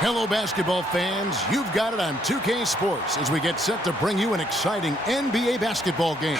Hello, basketball fans. You've got it on 2K Sports as we get set to bring you an exciting NBA basketball game.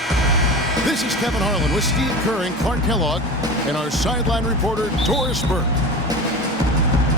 This is Kevin Harlan with Steve Kerr and Clark Kellogg and our sideline reporter, Doris Burke.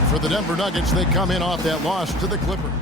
For the Denver Nuggets, they come in off that loss to the Clippers.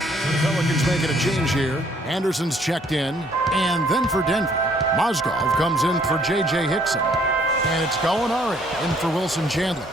The Pelicans making a change here. Anderson's checked in. And then for Denver, Mozgov comes in for J.J. Hickson. And it's Gallinari in for Wilson Chandler.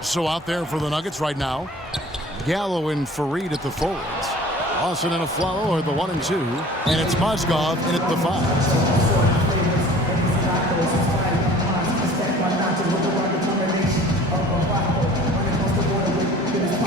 So out there for the Nuggets right now, Gallo and Fareed at the forwards. Lawson and Aflalo are the 1 and 2. And it's Mozgov in at the 5.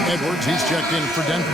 Edwards, he's checked in for Denver.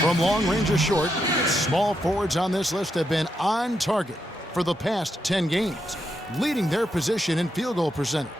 From long range or short, small forwards on this list have been on target for the past 10 games, leading their position in field goal percentage.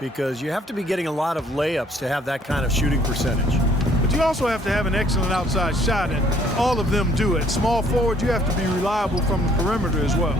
Because you have to be getting a lot of layups to have that kind of shooting percentage. But you also have to have an excellent outside shot, and all of them do it. Small forward, you have to be reliable from the perimeter as well.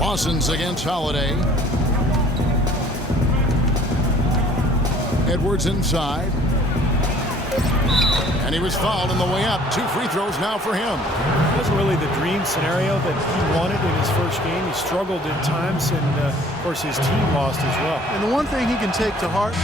Lawson's against Holiday. Edwards inside. And he was fouled on the way up. 2 free throws now for him. It wasn't really the dream scenario that he wanted in his first game. He struggled at times, and of course his team lost as well. And the one thing he can take to heart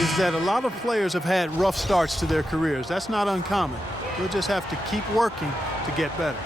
is that a lot of players have had rough starts to their careers. That's not uncommon. You'll just have to keep working to get better.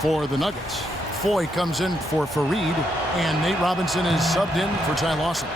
For the Nuggets, Foy comes in for Fareed, and Nate Robinson is subbed in for Ty Lawson.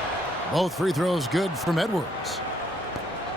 Both free throws good from Edwards.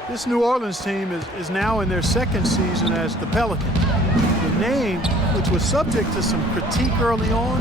This New Orleans team is now in their second season as the Pelicans. The name, which was subject to some critique early on,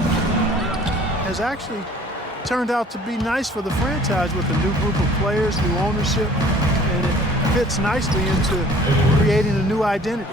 has actually turned out to be nice for the franchise with a new group of players, new ownership, and it fits nicely into creating a new identity.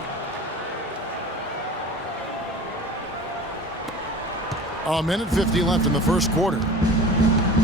A minute 50 left in the first quarter.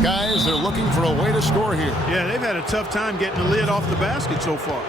Guys, they're looking for a way to score here. Yeah, they've had a tough time getting the lid off the basket so far.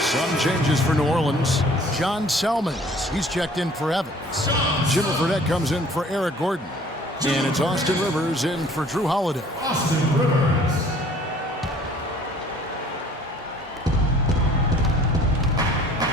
Some changes for New Orleans. John Salmons, he's checked in for Evans. Jimmer Fredette comes in for Eric Gordon. And it's Austin Rivers in for Drew Holiday. Austin Rivers.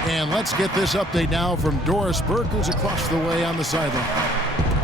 And let's get this update now from Doris Burke, who's across the way on the sideline.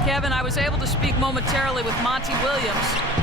Kevin, I was able to speak momentarily with Monty Williams.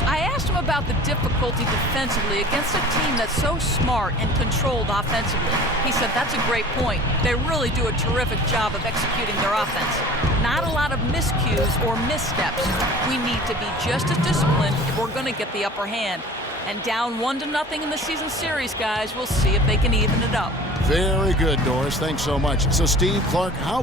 I asked him about the difficulty defensively against a team that's so smart and controlled offensively. He said that's a great point. They really do a terrific job of executing their offense. Not a lot of miscues or missteps. We need to be just as disciplined if we're going to get the upper hand. And down 1-0 in the season series, guys, we'll see if they can even it up. Very good, Doris. Thanks so much. So, Steve, Clark, how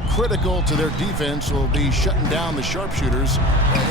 critical to their defense will be shutting down the sharpshooters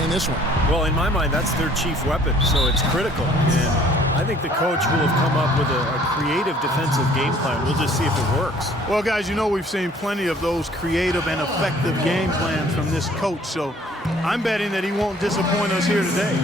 in this one? Well, in my mind, that's their chief weapon, so it's critical. And I think the coach will have come up with a creative defensive game plan. We'll just see if it works. Well, guys, you know we've seen plenty of those creative and effective game plans from this coach, so I'm betting that he won't disappoint us here today.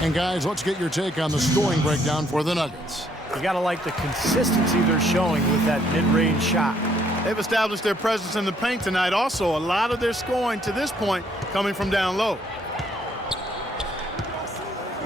And, guys, let's get your take on the scoring breakdown for the Nuggets. You got to like the consistency they're showing with that mid-range shot. They've established their presence in the paint tonight. Also, a lot of their scoring to this point coming from down low.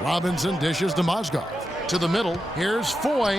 Robinson dishes to Mozgov. To the middle, here's Foy.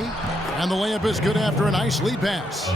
And the layup is good after a nice lead pass.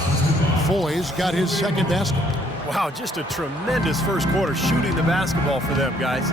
Foy's got his second basket. Wow, just a tremendous first quarter shooting the basketball for them, guys.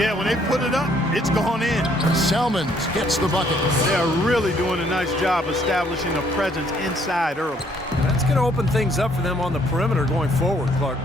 Yeah, when they put it up, it's gone in. Salmons gets the bucket. They are really doing a nice job establishing a presence inside early. That's going to open things up for them on the perimeter going forward, Clark.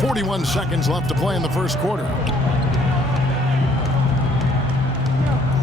41 seconds left to play in the first quarter.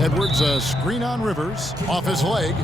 Edwards, a screen on Rivers, off his leg,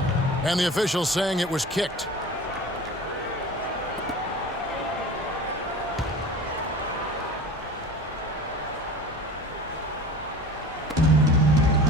and the officials saying it was kicked.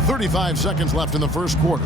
.35 seconds left in the first quarter.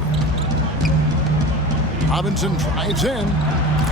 Robinson drives in,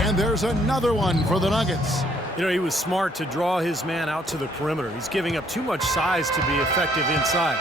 and there's another one for the Nuggets. You know, he was smart to draw his man out to the perimeter. He's giving up too much size to be effective inside.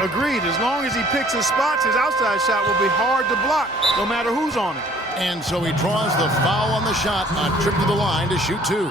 Agreed. As long as he picks his spots, his outside shot will be hard to block, no matter who's on it. And so he draws the foul on the shot, a trip to the line to shoot 2.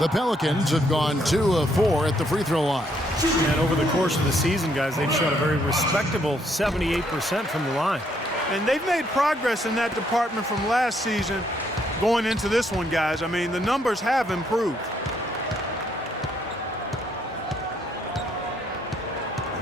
The Pelicans have gone 2 of 4 at the free throw line. And over the course of the season, guys, they've shot a very respectable 78% from the line. And they've made progress in that department from last season going into this one, guys. I mean, the numbers have improved.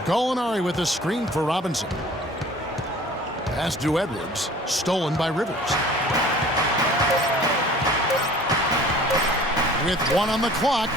Gallinari with a screen for Robinson. Pass to Edwards, stolen by Rivers. With 1 on the clock.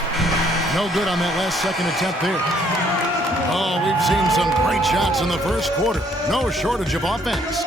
No good on that last second attempt there. Oh, we've seen some great shots in the first quarter. No shortage of offense.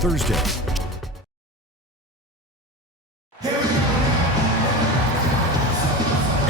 Thursday.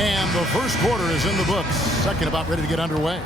And the first quarter is in the books. Second about ready to get underway.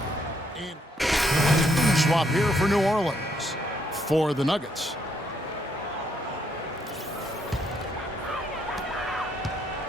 Swap here for New Orleans. For the Nuggets.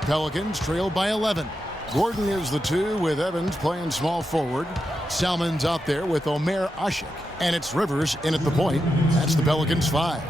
Pelicans trail by 11. Gordon is the 2 with Evans playing small forward. Salmon's out there with Omer Ashik. And it's Rivers in at the point. That's the Pelicans 5.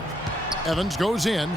Evans goes in.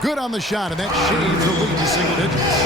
Good on the shot, and that shaves the lead to single digits.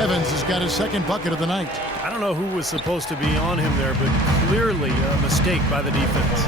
Evans has got his second bucket of the night. I don't know who was supposed to be on him there, but clearly a mistake by the defense.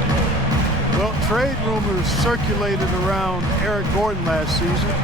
Well, trade rumors circulated around Eric Gordon last season.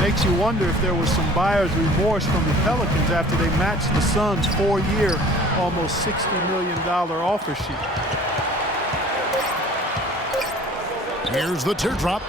Makes you wonder if there was some buyer's remorse from the Pelicans after they matched the Suns' 4-year, almost $60 million offer sheet. Here's the teardrop.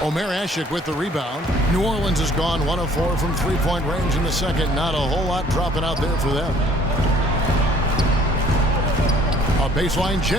Omer Ashik with the rebound. New Orleans has gone 1 of 4 from three-point range in the second. Not a whole lot dropping out there for them. A baseline J,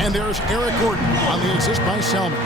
and there's Eric Gordon on the assist by Salmon.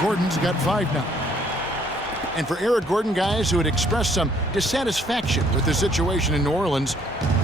Gordon's got 5 now. And for Eric Gordon, guys who had expressed some dissatisfaction with the situation in New Orleans,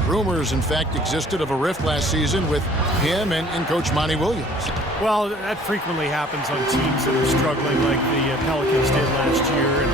rumors, in fact, existed of a rift last season with him and Coach Monty Williams. Well, that frequently happens on teams that are struggling like the Pelicans did last year. And,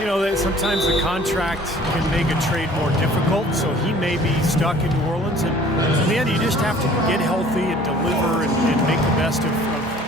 you know, sometimes the contract can make a trade more difficult, so he may be stuck in New Orleans. And in the end, you just have to get healthy and deliver and make the best of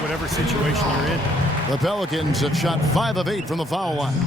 whatever situation you're in. The Pelicans have shot 5 of 8 from the foul line.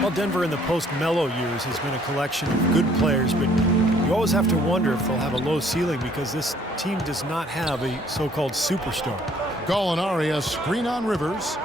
Well, Denver in the post-Melo years has been a collection of good players, but you always have to wonder if they'll have a low ceiling because this team does not have a so-called superstar. Gallinari, a screen on Rivers.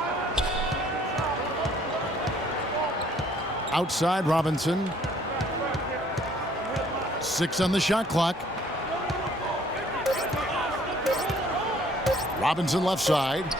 Outside Robinson. 6 on the shot clock. Robinson left side.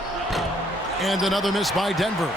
And another miss by Denver.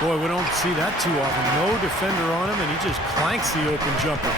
Boy, we don't see that too often. No defender on him, and he just clanks the open jumper.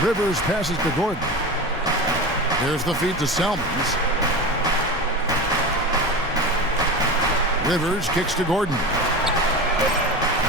Rivers passes to Gordon. Here's the feed to Salmons. Rivers kicks to Gordon.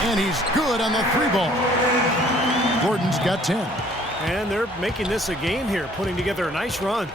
And he's good on the 3-ball. Gordon's got 10. And they're making this a game here, putting together a nice run.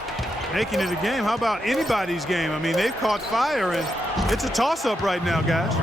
Making it a game. How about anybody's game? I mean, they've caught fire, and it's a toss-up right now, guys.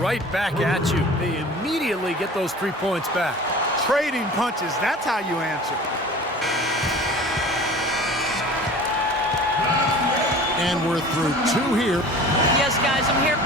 Right back at you. They immediately get those 3 points back. Trading punches, that's how you answer. And we're through 2 here. Yes, guys, I'm here.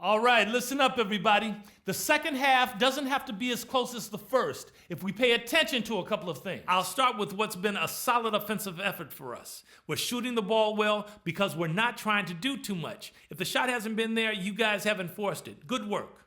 All right, listen up, everybody. The second half doesn't have to be as close as the first if we pay attention to a couple of things. I'll start with what's been a solid offensive effort for us. We're shooting the ball well because we're not trying to do too much. If the shot hasn't been there, you guys haven't forced it. Good work.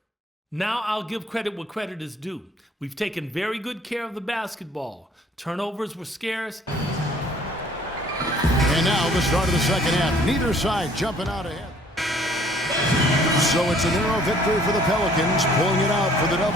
Now I'll give credit where credit is due. We've taken very good care of the basketball. Turnovers were scarce. And now the start of the second half. Neither side jumping out ahead. So it's a narrow victory for the Pelicans, pulling it out for the double.